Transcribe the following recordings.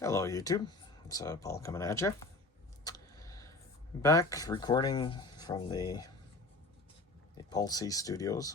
Hello, YouTube. It's Paul coming at you. Back recording from the Pulse Studios.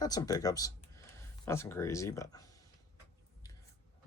Got some pickups. Nothing crazy, but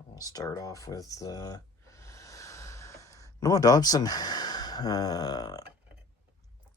I'll start off with Noah Dobson. I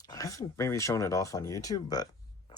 haven't maybe shown it off on YouTube, but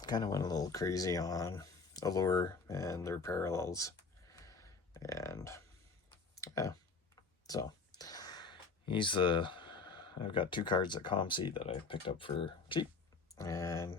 kind of went a little crazy on Allure and their parallels. And yeah, so he's I've got 2 cards at ComC that I picked up for cheap, and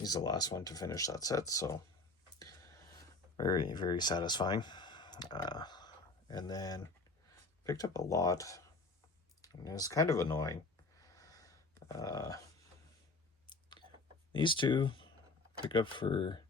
he's the last one to finish that set, so very, very satisfying. And then picked up a lot, and it was kind of annoying. These 2 picked up for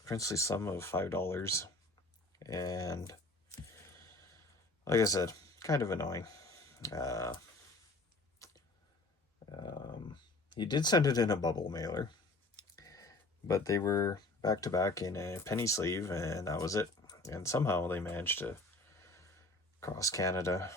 a princely sum of $5, and like I said, kind of annoying. He did send it in a bubble mailer, but they were back to back in a penny sleeve, and that was it. And somehow they managed to cross Canada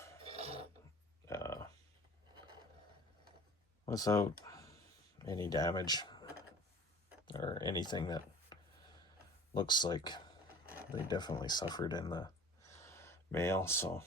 without any damage or anything that looks like they definitely suffered in the mail. So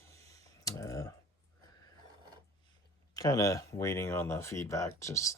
kind of waiting on the feedback, just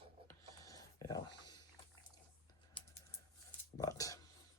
but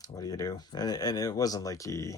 what do you do? And it wasn't like he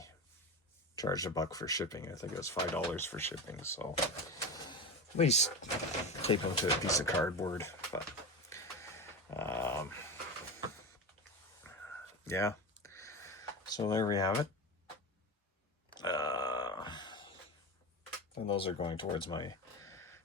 charged $1 for shipping. I think it was $5 for shipping, so at least take them to a piece of cardboard. But yeah, so there we have it. And those are going towards my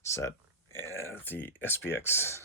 set, the SPX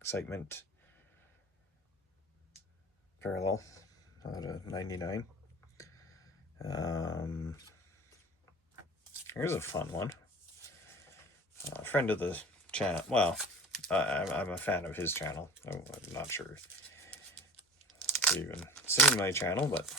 Excitement Parallel out of 99. Here's a fun one. A friend of the channel. Well, I'm a fan of his channel. I'm not sure if you've even seen my channel, but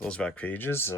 those back pages,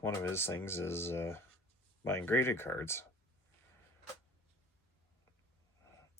one of his things is buying graded cards.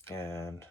And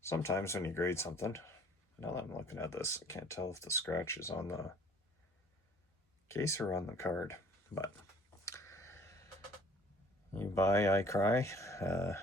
sometimes when you grade something, now that I'm looking at this, I can't tell if the scratch is on the case or on the card, but "You buy, I cry"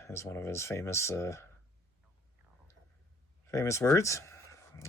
is one of his famous words.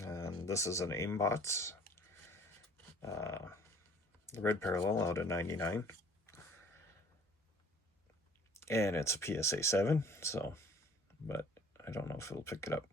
And this is an aimbot, the red parallel out of 99, and it's a PSA 7. So, but I don't know if it'll pick it up.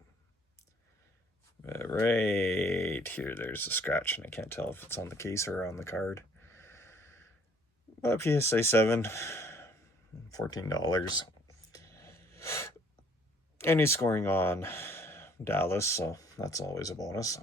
But right here, there's a scratch, and I can't tell if it's on the case or on the card. But PSA 7, $14. And he's scoring on Dallas, so that's always a bonus.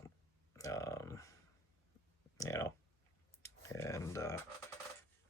And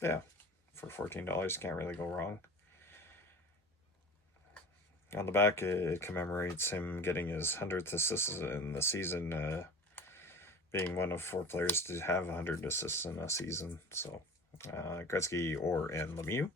yeah, for $14, can't really go wrong. On the back, it commemorates him getting his 100th assist in the season, being one of 4 players to have 100 assists in a season. So, Gretzky, Orr, and Lemieux.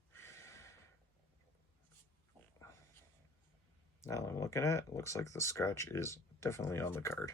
Now I'm looking at it, looks like the scratch is definitely on the card.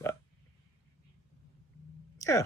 But, yeah,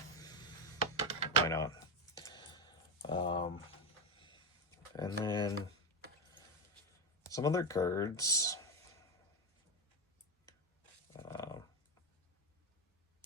why not? And then some other cards.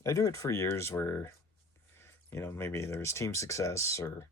I do it for years where, maybe there's team success, or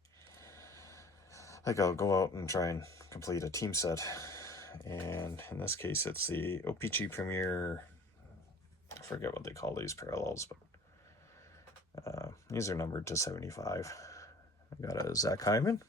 like I'll go out and try and complete a team set. And in this case, it's the OPG Premier. I forget what they call these parallels, but these are numbered to 75. I got a Zach Hyman,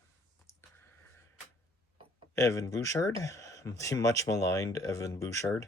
Evan Bouchard, the much maligned Evan Bouchard.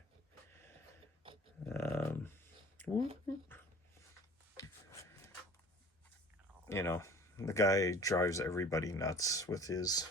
The guy drives everybody nuts with his,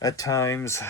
at times,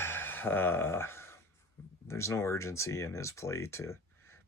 there's no urgency in his play to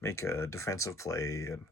make a defensive play, and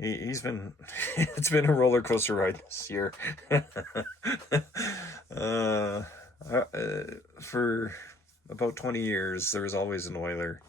he's been it's been a roller coaster ride this year. uh, for about 20 years, there was always an Oiler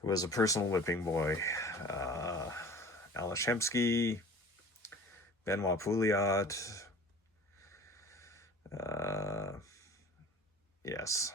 who was a personal whipping boy. Uh, Alashemsky, Benoit Pouliot. Uh, yes,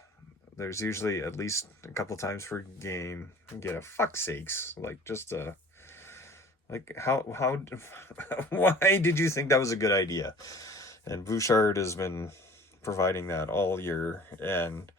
there's usually at least a couple times per game. You get a fuck sakes, like just a like how why did you think that was a good idea? And Bouchard has been providing that all year. And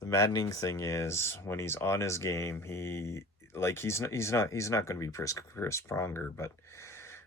the maddening thing is when he's on his game, he's not going to be Chris Pronger, but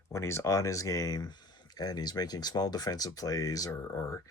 when he's on his game and he's making small defensive plays or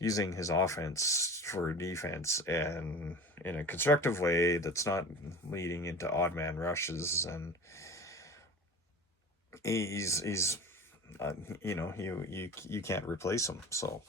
using his offense for defense and in a constructive way that's not leading into odd man rushes, and he's you can't replace him. So,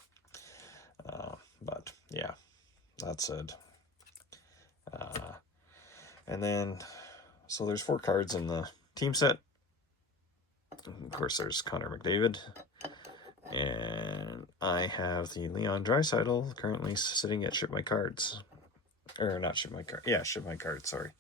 but yeah, that said, uh, and then so there's 4 cards in the team set. Of course, there's Connor McDavid, and I have the Leon Draisaitl currently sitting at Ship My Cards, or not Ship My Card, yeah, Ship My Cards. Sorry.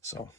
So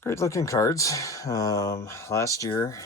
great looking cards. Last year,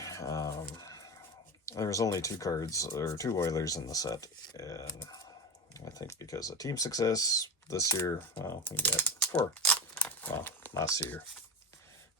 there was only 2 cards or 2 Oilers in the set, and I think because of team success this year, well, we get 4. Well, last year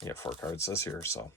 we get 4 cards this year. So,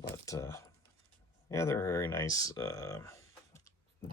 but yeah, they're very nice.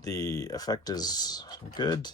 The effect is good.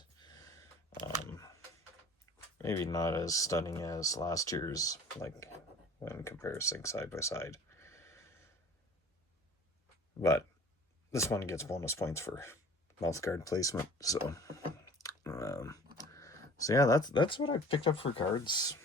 Maybe not as stunning as last year's, like when comparing side by side. But this one gets bonus points for mouth guard placement. So, so yeah, that's what I picked up for cards.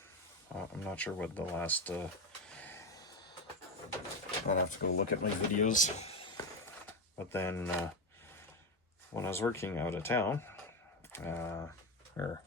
I'm not sure what the last. I'd have to go look at my videos. But then when I was working out of town, or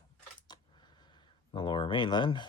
the Lower Mainland,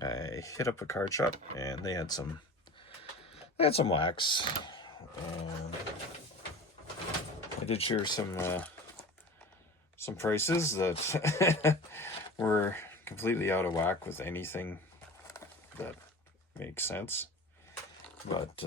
I hit up a card shop and they had some wax, and I did share some prices that were completely out of whack with anything that makes sense. But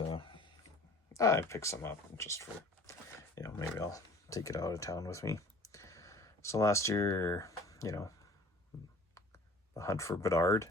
I picked some up just for, maybe I'll take it out of town with me. So last year, the Hunt for Bedard,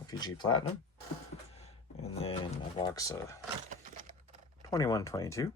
OPG Platinum, and then a box of 21-22.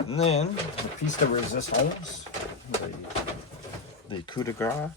And then the piece de resistance, the coup de grace.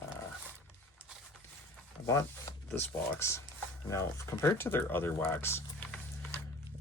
I bought this box. Now, compared to their other wax,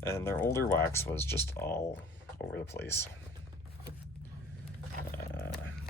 and their older wax was just all over the place.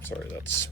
Sorry, that's...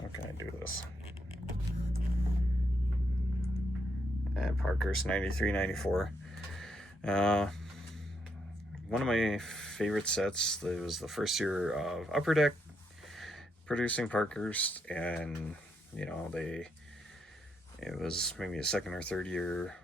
How can I do this? And Parker's 93-94. One of my favorite sets. It was the first year of Upper Deck producing Parkers, and it was maybe a second or third year.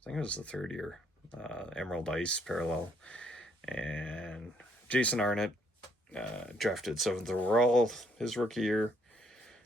I think it was the third year. Emerald Ice Parallel, and Jason Arnott drafted 7th overall his rookie year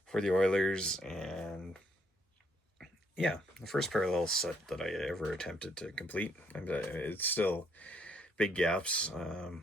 for the Oilers, and yeah, the first parallel set that I ever attempted to complete. It's still big gaps. I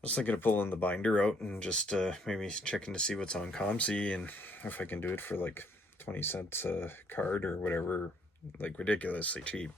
was thinking of pulling the binder out and just maybe checking to see what's on ComC and if I can do it for like 20 cents a card or whatever, like ridiculously cheap,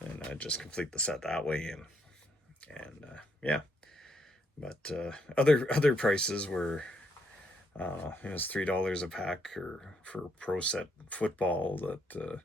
and I just complete the set that way. And yeah, but other prices were it was $3 a pack or for Pro Set football. That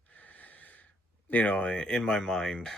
in my mind,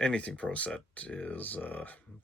anything Pro Set is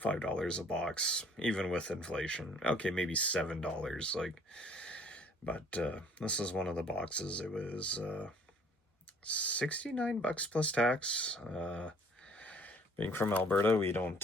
$5 a box, even with inflation. Okay, maybe $7. But this is one of the boxes. It was $69 plus tax. being from Alberta, we don't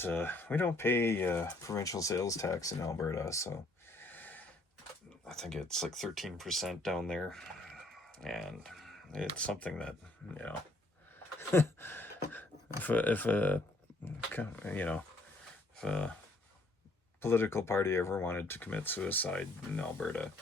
pay provincial sales tax in Alberta, so I think it's like 13% down there, and it's something that, you know, if a political party ever wanted to commit suicide in Alberta,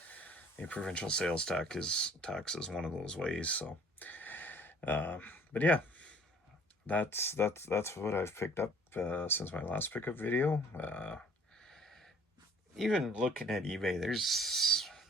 a provincial sales tax is one of those ways. So, but yeah, that's what I've picked up since my last pickup video. Even looking at eBay,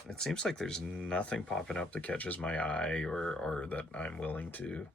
it seems like there's nothing popping up that catches my eye or that I'm willing to,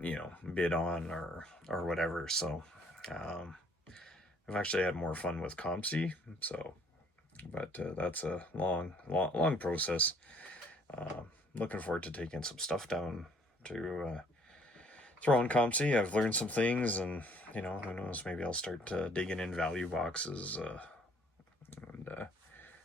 you know, bid on or whatever. So I've actually had more fun with COMC, so, but that's a long process. Looking forward to taking some stuff down to throw in COMC. I've learned some things, and, you know, who knows, maybe I'll start digging in value boxes and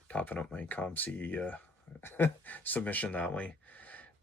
topping up my COMC submission that way.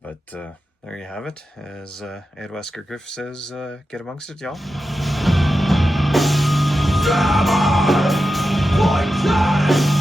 But there you have it. As Ed Wesker Griff says, get amongst it, y'all. One time.